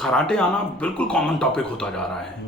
खराटे आना बिल्कुल common topic होता जा रहा है।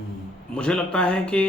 मुझे लगता है कि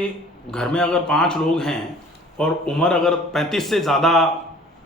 घर में अगर 5 लोग हैं और उम्र अगर 35 से ज़्यादा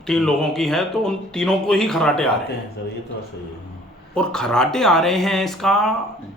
3 लोगों की है तो उन तीनों को ही खराटे आ रहे हैं। सर ये तो सही है। और खराटे आ रहे हैं, इसका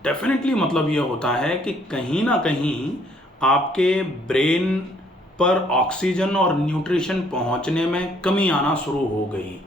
डेफिनेटली मतलब ये होता है कि कहीं ना कहीं आपके ब्रेन पर ऑक्सीजन और न्यूट्रिशन पहुंचने में कमी आना शुरू हो गई।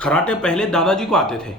खराटे पहले दादाजी को आते थे,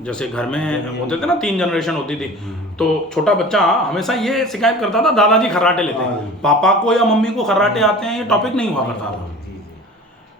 जैसे घर में होते थे ना, 3 जनरेशन होती थी, तो छोटा बच्चा हमेशा ये शिकायत करता था दादाजी खराटे लेते हैं, पापा को या मम्मी को खराटे आते हैं, ये टॉपिक नहीं हुआ करता था।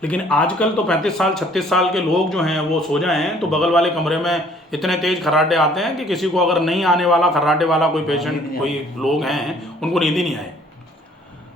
लेकिन आजकल तो 35 साल 36 साल के लोग जो हैं वो सो जाएं तो बगल वाले कमरे में इतने तेज खराटे आते हैं कि किसी को अगर नहीं आने वाला खराटे वाला कोई पेशेंट, कोई लोग हैं, उनको नींद ही नहीं आए।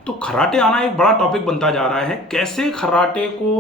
तो खराटे आना एक बड़ा टॉपिक बनता जा रहा है। कैसे खराटे को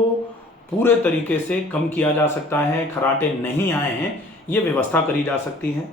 पूरे तरीके से कम किया जा सकता है, खराटे नहीं आए, ये व्यवस्था करी जा सकती है।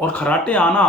और खराटे आना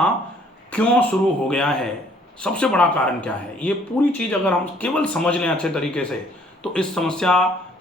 क्यों शुरू हो गया है, सबसे बड़ा कारण क्या है, ये पूरी चीज़ अगर हम केवल समझ लें अच्छे तरीके से तो इस समस्या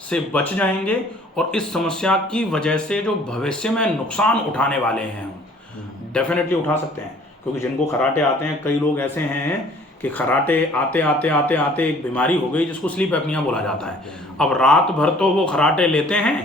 से बच जाएंगे। और इस समस्या की वजह से जो भविष्य में नुकसान उठाने वाले हैं हम डेफिनेटली उठा सकते हैं। क्योंकि जिनको खराटे आते हैं, कई लोग ऐसे हैं कि खराटे आते आते आते आते एक बीमारी हो गई जिसको स्लीप एपनिया बोला जाता है। अब रात भर तो वो खराटे लेते हैं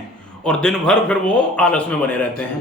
और दिन भर फिर वो आलस में बने रहते हैं।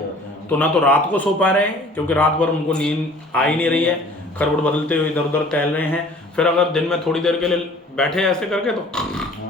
तो ना तो रात को सो पा रहे हैं क्योंकि रात भर उनको नींद आ ही नहीं रही है, खरबड़ बदलते हुए इधर उधर टहल रहे हैं। फिर अगर दिन में थोड़ी देर के लिए बैठे ऐसे करके तो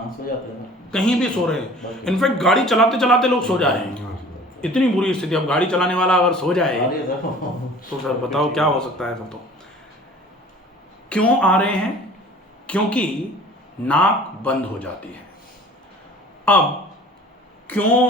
सो जाते हैं, कहीं भी सो रहे हैं। इनफैक्ट गाड़ी चलाते चलाते लोग सो जा रहे हैं, इतनी बुरी स्थिति। अब गाड़ी चलाने वाला अगर सो जाए तो सर बताओ क्या हो सकता है। तो क्यों आ रहे हैं? क्योंकि नाक बंद हो जाती है। अब क्यों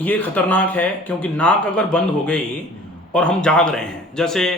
ये खतरनाक है? क्योंकि नाक अगर बंद हो गई और हम जाग रहे हैं, जैसे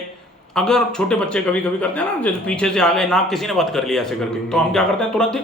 अगर छोटे बच्चे कभी कभी करते हैं ना, जैसे पीछे से आ गए, नाक किसी ने बंद कर लिया ऐसे करके, तो हम क्या करते हैं, तुरंत ही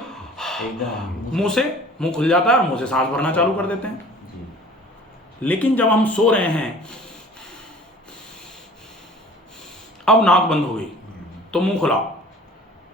मुंह खुल जाता है और मुंह से सांस भरना चालू कर देते हैं। लेकिन जब हम सो रहे हैं, अब नाक बंद हो गई तो मुंह खुला,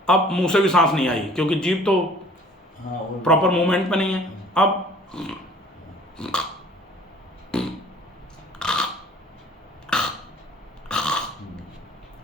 अब मुंह से भी सांस नहीं आई क्योंकि जीभ तो प्रॉपर मूवमेंट पे नहीं है। अब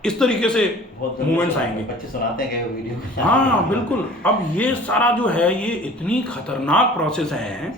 इस तरीके से मूवमेंट्स आएंगे। बच्चे सुनाते हैं वीडियो। हाँ बिल्कुल। अब ये सारा जो है ये इतनी खतरनाक प्रोसेस है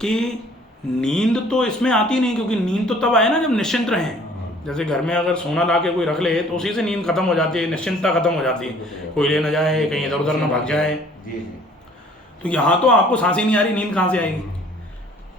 कि नींद तो इसमें आती नहीं, क्योंकि नींद तो तब आए ना जब निश्चिंत रहें। जैसे घर में अगर सोना ला के कोई रख ले तो उसी से नींद खत्म हो जाती है, निश्चिंतता खत्म हो जाती है, कोई ले ना जाए, कहीं इधर उधर ना भाग जाए। तो यहाँ तो आपको सांस ही नहीं आ रही, नींद कहाँ से आएगी?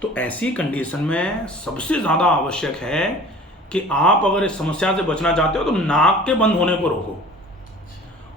तो ऐसी कंडीशन में सबसे ज़्यादा आवश्यक है कि आप अगर इस समस्या से बचना चाहते हो तो नाक के बंद होने को रोको।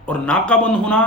और नाक का बंद होना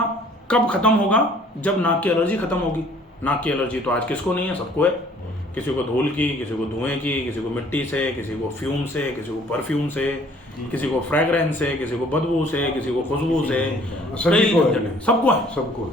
कब खत्म होगा? जब नाक की एलर्जी खत्म होगी। नाक की एलर्जी तो आज किसको नहीं है, सबको है। किसी को धूल की, किसी को धुएं की, किसी को मिट्टी से, किसी को फ्यूम से, किसी को परफ्यूम से, किसी को फ्रेगरेंस से, किसी को बदबू से, किसी को खुशबू से, सबको है।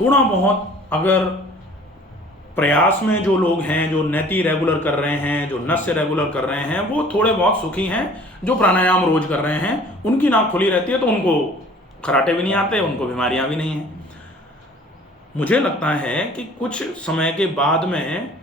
थोड़ा बहुत अगर प्रयास में जो लोग हैं, जो नैति रेगुलर कर रहे हैं, जो नस्य रेगुलर कर रहे हैं, वो थोड़े बहुत सुखी हैं। जो प्राणायाम रोज कर रहे हैं उनकी नाक खुली रहती है तो उनको खराटे भी नहीं आते, उनको बीमारियां भी नहीं हैं। मुझे लगता है कि कुछ समय के बाद में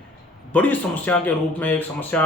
बड़ी समस्या के रूप में एक समस्या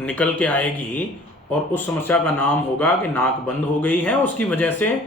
निकल के आएगी और उस समस्या का नाम होगा कि नाक बंद हो गई है, उसकी वजह से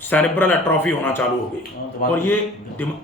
सेरेब्रल एट्रोफी होना चालू हो गई और ये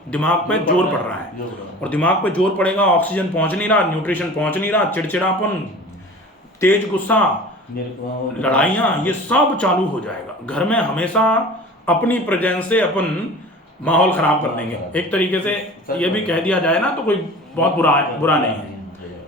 दिमाग पे जोर पड़ रहा है। और दिमाग पे जोर पड़ेगा, ऑक्सीजन पहुंच नहीं रहा, न्यूट्रिशन पहुंच नहीं रहा, चिड़चिड़ापन, तेज गुस्सा, लड़ाइयाँ, ये सब चालू हो जाएगा। घर में हमेशा अपनी प्रेजेंस से अपन माहौल खराब कर देंगे। एक तरीके से ये भी कह दिया जाए ना तो कोई बहुत बुरा नहीं है,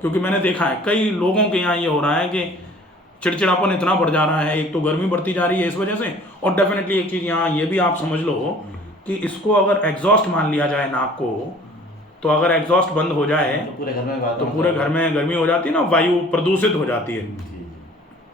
क्योंकि मैंने देखा है कई लोगों के यहाँ ये हो रहा है कि चिड़चिड़ापन इतना बढ़ जा रहा है। एक तो गर्मी बढ़ती जा रही है इस वजह से, और डेफिनेटली एक चीज़ यहाँ ये भी आप समझ लो कि इसको अगर एग्जॉस्ट मान लिया जाए नाक को, तो अगर एग्जॉस्ट बंद हो जाए तो पूरे घर में गर्मी हो जाती है ना, वायु प्रदूषित हो जाती है।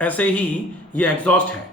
ऐसे ही ये एग्जॉस्ट है,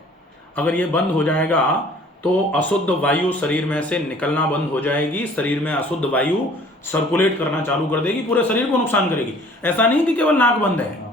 अगर ये बंद हो जाएगा तो अशुद्ध वायु शरीर में से निकलना बंद हो जाएगी, शरीर में अशुद्ध वायु सर्कुलेट करना चालू कर देगी, पूरे शरीर को नुकसान करेगी। ऐसा नहीं कि केवल नाक बंद है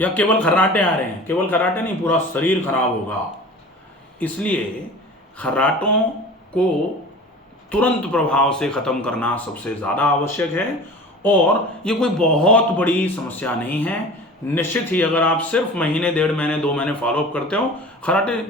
या केवल खर्राटे आ रहे हैं, केवल खर्राटे नहीं, पूरा शरीर खराब होगा। इसलिए खर्राटों को तुरंत प्रभाव से खत्म करना सबसे ज़्यादा आवश्यक है। और ये कोई बहुत बड़ी समस्या नहीं है। निश्चित ही अगर आप सिर्फ महीने, 1.5 महीने, 2 महीने फॉलोअप करते हो, खर्राटे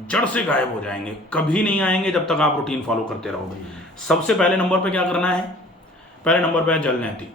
जड़ से गायब हो जाएंगे, कभी नहीं आएंगे जब तक आप रूटीन फॉलो करते रहोगे। सबसे पहले नंबर पे क्या करना है? पहले नंबर पे है जलनेती।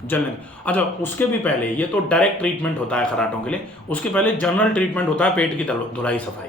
अच्छा, उसके भी पहले, ये तो डायरेक्ट ट्रीटमेंट होता है खर्राटों के लिए, उसके पहले जनरल ट्रीटमेंट होता है पेट की धुलाई सफाई।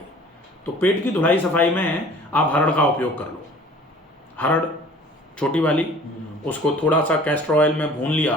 तो पेट की धुलाई सफाई में आप हरड़ का उपयोग कर लो। हरड़ छोटी वाली, उसको थोड़ा सा कैस्टर ऑयल में भून लिया,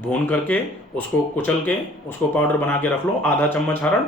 भून करके उसको कुचल के उसको पाउडर बना के रख लो। आधा चम्मच हरड़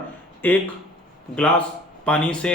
1 गिलास पानी से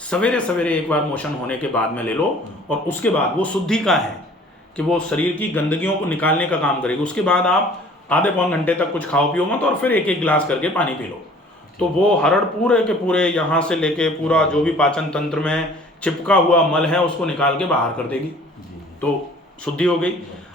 सवेरे सवेरे एक बार मोशन होने के बाद में ले लो, और उसके बाद वो शुद्धि का है कि वो शरीर की गंदगियों को निकालने का काम करेगी। उसके बाद आप आधे पौन घंटे तक कुछ खाओ पियो मत, और फिर 1-1 गिलास करके पानी पी लो। तो वो हरड़ पूरे के पूरे यहाँ से लेके पूरा जो भी पाचन तंत्र में चिपका हुआ मल है उसको निकाल के बाहर कर देगी, तो शुद्धि हो गई।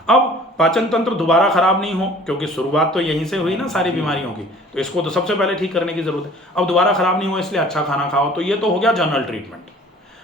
अब पाचन तंत्र दोबारा खराब नहीं हो, क्योंकि शुरुआत तो यहीं से हुई ना सारी बीमारियों की, तो इसको तो सबसे पहले ठीक करने की जरूरत है। अब दोबारा खराब नहीं हो इसलिए अच्छा खाना खाओ। तो ये तो हो गया जनरल ट्रीटमेंट।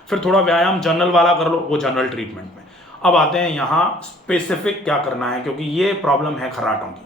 फिर थोड़ा व्यायाम जनरल वाला कर लो, वो जनरल ट्रीटमेंट में। अब आते हैं यहाँ स्पेसिफिक क्या करना है, क्योंकि ये प्रॉब्लम है खर्राटों की।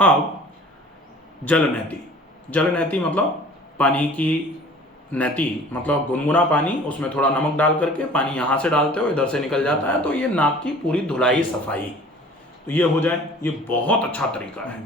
अब जलनेती। जलनेती मतलब पानी की नेती, मतलब गुनगुना पानी, उसमें थोड़ा नमक डाल करके पानी यहाँ से डालते हो, इधर से निकल जाता है, तो ये नाक की पूरी धुलाई सफाई, तो ये हो जाए। ये बहुत अच्छा तरीका है।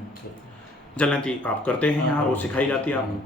जलनेती आप करते हैं यहाँ, वो सिखाई जाती है आपको,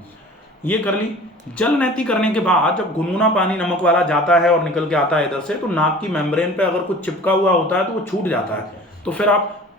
ये कर ली। जलनेती करने के बाद जब गुनगुना पानी नमक वाला जाता है और निकल के आता है इधर से, तो नाक की मेम्ब्रेन पे अगर कुछ चिपका हुआ होता है तो वो छूट जाता है। तो फिर आप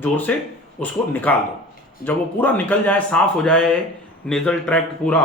जोर से उसको निकाल दो। जब वो पूरा निकल जाए, साफ हो जाए नेजल ट्रैक्ट पूरा,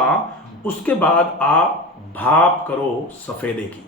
उसके बाद आप भाप करो सफेदे की।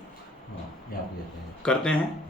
करते हैं।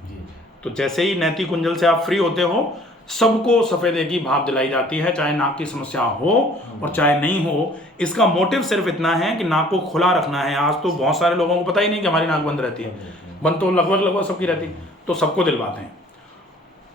तो जैसे ही नैती कुंजल से आप फ्री होते हो, सबको सफेदे की भाप दिलाई जाती है, चाहे नाक की समस्या हो और चाहे नहीं हो। इसका मोटिव सिर्फ इतना है कि नाक को खुला रखना है। आज तो बहुत सारे लोगों को पता ही नहीं कि हमारी नाक बंद रहती है, बंद तो लगभग सबकी रहती है, तो सबको दिलवाते हैं।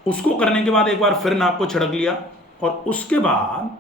उसको करने के बाद एक बार फिर नाक को छिड़क लिया, और उसके बाद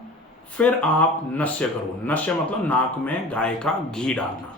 फिर आप नस्य करो। नस्य मतलब नाक में गाय का घी डालना,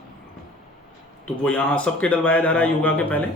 तो वो यहां सबके डलवाया जा रहा है योगा के पहले।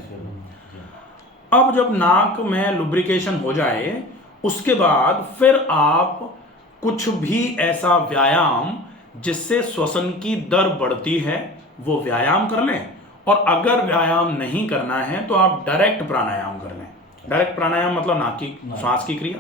अब जब नाक में लुब्रिकेशन हो जाए, उसके बाद फिर आप कुछ भी ऐसा व्यायाम जिससे श्वसन की दर बढ़ती है वो व्यायाम कर लें, और अगर व्यायाम नहीं करना है तो आप डायरेक्ट प्राणायाम कर लें। डायरेक्ट प्राणायाम मतलब नाक की श्वास की क्रिया।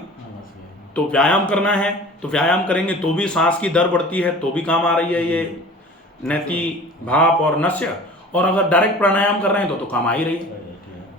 तो व्यायाम करना है तो व्यायाम करेंगे तो भी सांस की दर बढ़ती है, तो भी काम आ रही है ये नेति, भाप और नस्य। और अगर डायरेक्ट प्राणायाम कर रहे हैं तो काम आ ही रही है।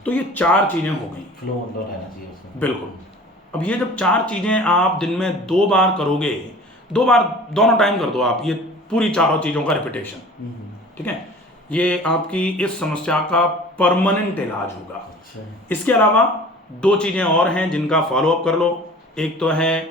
तो ये 4 चीजें हो गई। फ्लो अंदर रहना चाहिए उसमें। बिल्कुल। अब ये जब 4 चीजें आप दिन में 2 बार करोगे, 2 बार दोनों टाइम कर दो आप, ये पूरी 4 चीजों का रिपीटेशन, ठीक है, ये आपकी इस समस्या का परमानेंट इलाज होगा। अच्छा। इसके अलावा 2 चीजें और हैं जिनका फॉलोअप कर लो। एक तो है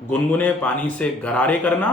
गुनगुने पानी से गरारे करना,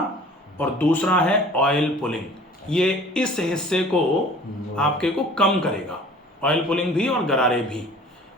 और दूसरा है ऑयल पुलिंग। ये इस हिस्से को आपके को कम करेगा, ऑयल पुलिंग भी और गरारे भी।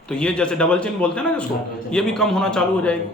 तो ये जैसे डबल चिन बोलते हैं ना जिसको, ये भी कम होना चालू हो जाएगी,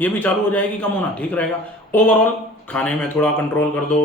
ये भी चालू हो जाएगी कम होना, ठीक रहेगा। ओवरऑल खाने में थोड़ा कंट्रोल कर दो,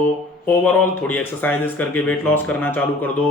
ओवरऑल थोड़ी एक्सरसाइजेस करके वेट लॉस करना चालू कर दो,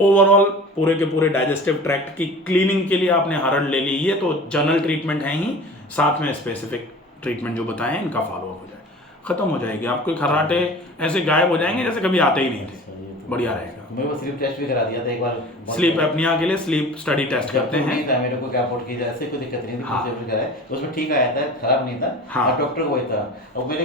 ओवरऑल पूरे के पूरे डाइजेस्टिव ट्रैक्ट की क्लीनिंग के लिए आपने हरड़ ले ली। ये तो जनरल ट्रीटमेंट है ही, साथ में स्पेसिफिक ट्रीटमेंट जो बताएं इनका फॉलोअप हो जाए, खत्म हो जाएगी। आपके खर्राटे ऐसे गायब हो जाएंगे जैसे कभी आते ही नहीं थे। बढ़िया रहेगा। मैं वो स्लीप टेस्ट भी करा दिया था एक बार। स्लीप एपनिया के लिए स्लीप स्टडी टेस्ट करते हैं। नहीं था मेरे को, क्या पोर्ट की ऐसे कोई दिक्कत नहीं थी। हाँ। कराया उसमें ठीक आया था, खराब नहीं था। हाँ। और डॉक्टर को वही था। अब मेरे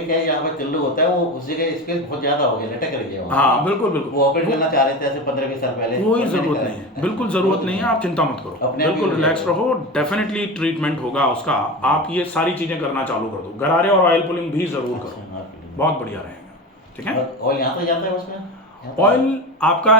क्या यहाँ पर तिल्लू होता है, वो उस जगह स्पेस बहुत ज्यादा हो गया, लटक रही है। हाँ बिल्कुल बिल्कुल। वो ऑपरेट करना चाह रहे थे ऐसे 15-20 साल पहले। कोई जरूरत नहीं है, बिल्कुल जरूरत नहीं है, आप चिंता मत करो, बिल्कुल रिलैक्स रहो। डेफिनेटली ट्रीटमेंट होगा उसका। आप ये सारी चीजें करना चालू कर दो, गरारे और ऑयल पुलिंग भी जरूर करो, बहुत बढ़िया रहेगा। ठीक है। ऑयल यहाँ तक जाता है उसमें? ऑयल आपका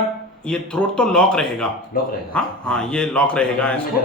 ये थ्रोट तो लॉक रहेगा। लॉक रहेगा। हाँ हाँ, ये लॉक रहेगा, इसको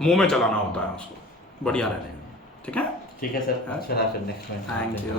मुंह में चलाना होता है उसको, बढ़िया रहेगा। ठीक है। ठीक है सर, अच्छा नेक्स्ट में। Thank you.